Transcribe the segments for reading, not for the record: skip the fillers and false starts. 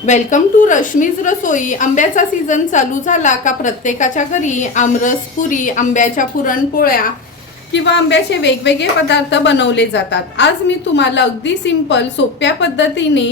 Welcome to Rashmi's रसोई। आंब्याचा season चालू झाला का प्रत्येकाच्या घरी आमरस पुरी, आंब्याच्या पुरणपोळ्या किंवा आंब्याचे वेगवेगळे पदार्थ बनवले जातात। आज मी तुम्हाला अगदी सिंपल सोप्या पद्धतीने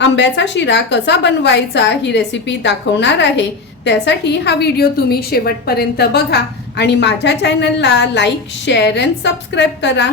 आंब्याचा शिरा कसा बनवायचा ही रेसिपी दाखवणार आहे। त्यासाठी हा व्हिडिओ तुम्ही शेवटपर्यंत बघा आणि माझ्या चॅनलला लाईक, शेअर अँड सबस्क्राईब करा।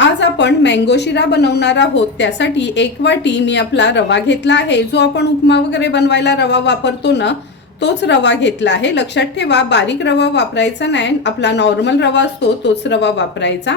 आज आपण मँगो शिरा बनवणार आहोत। त्यासाठी 1 वाटी मी आपला रवा घेतला आहे। जो आपण उपमा वगैरे बनवायला रवा वापरतो ना, तोच रवा घेतला आहे। लक्षात ठेवा, बारीक रवा वापरायचा नाही, आपला नॉर्मल रवा असतो तोच रवा वापरायचा।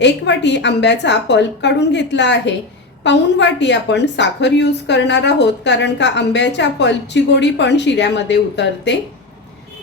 1 वाटी आंब्याचा पल्प काढून घेतला आहे। पाऊण वाटी आपण साखर यूज करणार आहोत, कारण का आंब्याच्या पल्पची गोडी पण शिऱ्यामध्ये उतरते।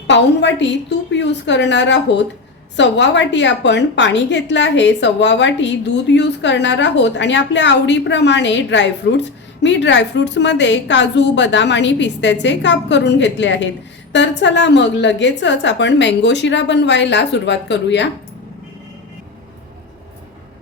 पाऊण वाटी तूप यूज करणार आहोत। 1/4 वाटी आपण पाणी घेतलं आहे। 1/4 वाटी दूध यूज करणार आहोत आणि आपल्या आवडीप्रमाणे ड्रायफ्रुट्स, मी ड्रायफ्रुट्समध्ये काजू, बदाम आणि पिस्त्याचे काप करून घेतले आहेत। तर चला मग लगेचच आपण मँगो शिरा बनवायला सुरुवात करूया।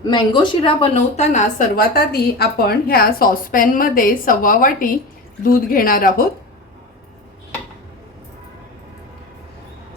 मँगो शिरा बनवताना सर्वात आधी आपण ह्या सॉसपॅनमध्ये 1/4 वाटी दूध घेणार आहोत।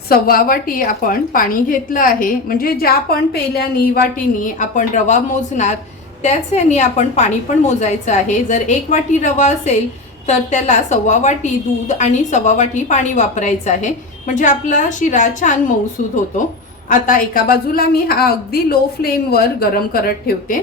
1/4 वाटी आपण पाणी घेतलं आहे। म्हणजे ज्या पण पेल्यानी वाटीनी आपण रवा मोजणार त्याच यानी आपण पाणी पण मोजायचं आहे। जर 1 वाटी रवा असेल तर त्याला 1/4 वाटी दूध आणि 1/4 वाटी पाणी वापरायचं आहे, म्हणजे आपला शिरा छान मऊसूद होतो। आता एका बाजूला मी हा अगदी लो फ्लेमवर गरम करत ठेवते।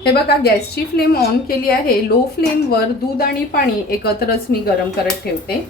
हे बघा, गॅसची फ्लेम ऑन केली आहे। लो फ्लेमवर दूध आणि पाणी एकत्रच मी गरम करत ठेवते।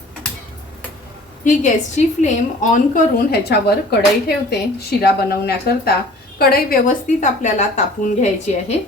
ही गॅसची फ्लेम ऑन करून ह्याच्यावर कढई ठेवते शिरा बनवण्याकरता। कढई व्यवस्थित आपल्याला तापवून घ्यायची आहे।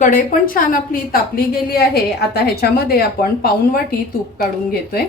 कढई पण छान आपली तापली गेली आहे। आता ह्याच्यामध्ये आपण पाऊण वाटी तूप काढून घेतोय।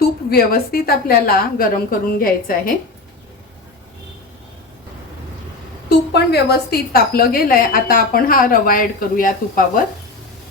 तूप व्यवस्थित आपल्याला गरम करून घ्यायचं आहे। तूप पण व्यवस्थित तापलं गेलंय। आता आपण हा रवा ॲड करूया तुपावर।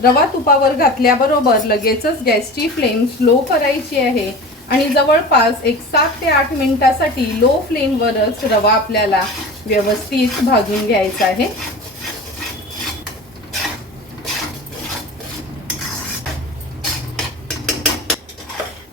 रवा तुपावर घातल्याबरोबर लगेचच गॅसची फ्लेम स्लो करायची आहे आणि जवळपास 7 ते 8 मिनिटासाठी लो फ्लेमवरच रवा आपल्याला व्यवस्थित भाजून घ्यायचा आहे।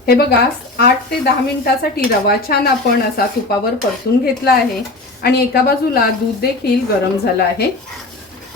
हे बघा, 8 ते 10 मिनिटासाठी रवा छान आपण असा तुपावर परतून घेतला आहे आणि एका बाजूला दूध देखील गरम झालं आहे।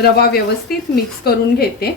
रवा व्यवस्थित मिक्स करून घेते।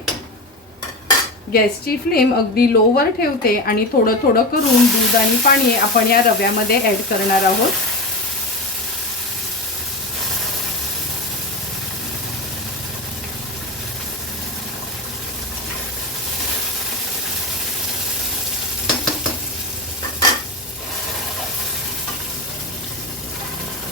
गॅसची फ्लेम अगदी लोवर ठेवते आणि थोडं थोडं करून दूध आणि पाणी आपण या रव्यामध्ये ॲड करणार आहोत।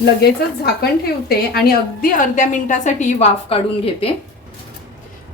लगेचच झाकण ठेवते आणि अगदी अर्ध्या मिनिटासाठी वाफ काढून घेते।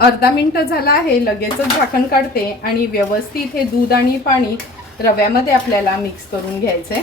अर्धा मिनिट झाला आहे, लगेचच झाकण काढते आणि व्यवस्थित हे दूध आणि पाणी रव्यामध्ये आपल्याला मिक्स करून घ्यायचंय।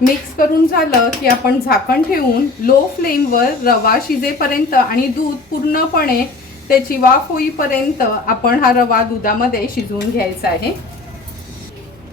मिक्स करून झालं की आपण झाकण ठेवून लो फ्लेमवर रवा शिजेपर्यंत आणि दूध पूर्णपणे त्याची वाफ होईपर्यंत आपण हा रवा दुधामध्ये शिजवून घ्यायचा आहे।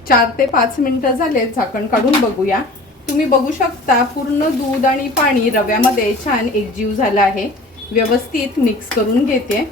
4 ते 5 मिनिटं झाले, झाकण काढून बघूया। तुम्ही बघू शकता पूर्ण दूध आणि पाणी रव्यामध्ये छान एकजीव झाला आहे। व्यवस्थित मिक्स करून घेते।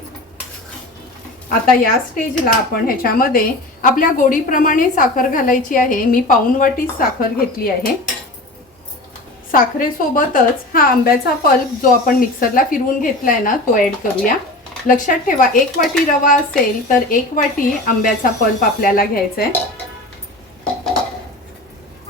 आता या स्टेजला आपण ह्याच्यामध्ये आपल्या गोडीप्रमाणे साखर घालायची आहे। मी पाऊण वाटी साखर घेतली आहे। साखरेसोबतच हा आंब्याचा पल्प जो आपण मिक्सरला फिरवून घेतलाय ना, तो ॲड करूया। लक्षात ठेवा, 1 वाटी रवा असेल तर 1 वाटी आंब्याचा पल्प आपल्याला घ्यायचा आहे।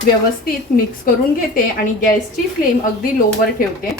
व्यवस्थित मिक्स करून घेते आणि गॅसची फ्लेम अगदी लोवर ठेवते।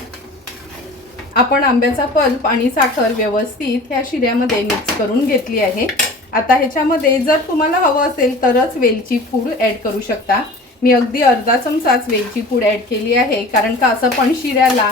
आपण आंब्याचा पल्प आणि साखर व्यवस्थित ह्या शिऱ्यामध्ये मिक्स करून घेतली आहे। आता ह्याच्यामध्ये जर तुम्हाला हवं असेल तरच वेलची पूड ॲड करू शकता। मी अगदी अर्धा चमचाच वेलची पूड ॲड केली आहे, कारण का असं पण शिऱ्याला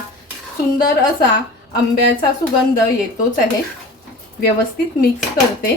सुंदर असा आंब्याचा सुगंध येतोच आहे। व्यवस्थित मिक्स करते।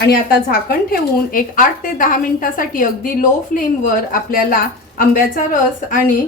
आणि आता झाकण ठेवून एक 8 ते 10 मिनिटासाठी अगदी लो फ्लेमवर आपल्याला आंब्याचा रस आणि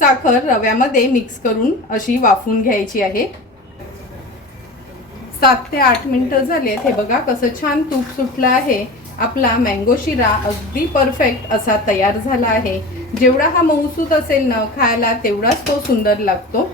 साखर रव्यामध्ये मिक्स करून अशी वाफवून घ्यायची आहे। 7 ते 8 मिनिटं झालेत। हे बघा कसं छान तूप सुटलं आहे। आपला मँगो शिरा अगदी परफेक्ट असा तयार झाला आहे। जेवढा हा मऊसूत असेल ना खायला तेवढाच तो सुंदर लागतो।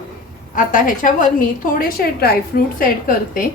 आता ह्याच्यावर मी थोडेसे ड्रायफ्रूट्स ॲड करते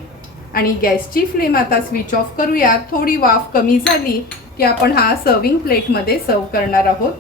आणि गॅसची फ्लेम आता स्विच ऑफ करूया। थोडी वाफ कमी झाली की आपण हा सर्विंग प्लेटमध्ये सर्व करणार आहोत।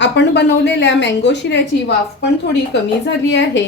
आपण बनवलेल्या मँगो शिऱ्याची वाफ पण थोडी कमी झाली आहे।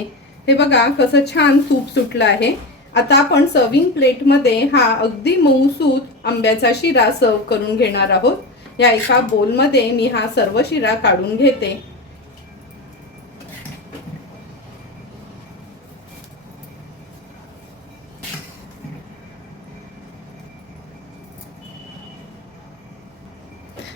हे बघा कसं छान तूप सुटलं आहे। आता आपण सर्विंग प्लेटमध्ये हा अगदी मऊसूत आंब्याचा शिरा सर्व करून घेणार आहोत। या एका बोलमध्ये मी हा सर्व शिरा काढून घेते।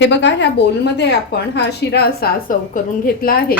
हे बघा ह्या बोलमध्ये आपण हा शिरा असा सर्व करून घेतला आहे।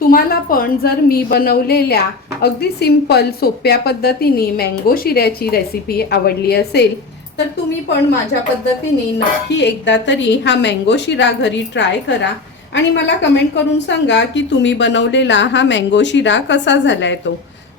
तुम्हाला पण जर मी बनवलेल्या अगदी सिंपल सोप्या पद्धतीने मँगो शिऱ्याची रेसिपी आवडली असेल तर तुम्ही पण माझ्या पद्धतीने नक्की एकदा तरी हा मँगो शिरा घरी ट्राय करा आणि मला कमेंट करून सांगा की तुम्ही बनवलेला हा मँगो शिरा कसा झालाय तो।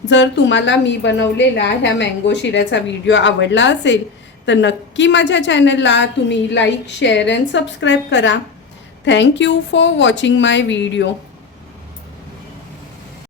जर तुम्हाला मी बनवलेला ह्या मँगो शिऱ्याचा व्हिडिओ आवडला असेल तर नक्की माझ्या चॅनलला तुम्ही लाईक, शेअर अँड सबस्क्राईब करा। Thank you for watching my video.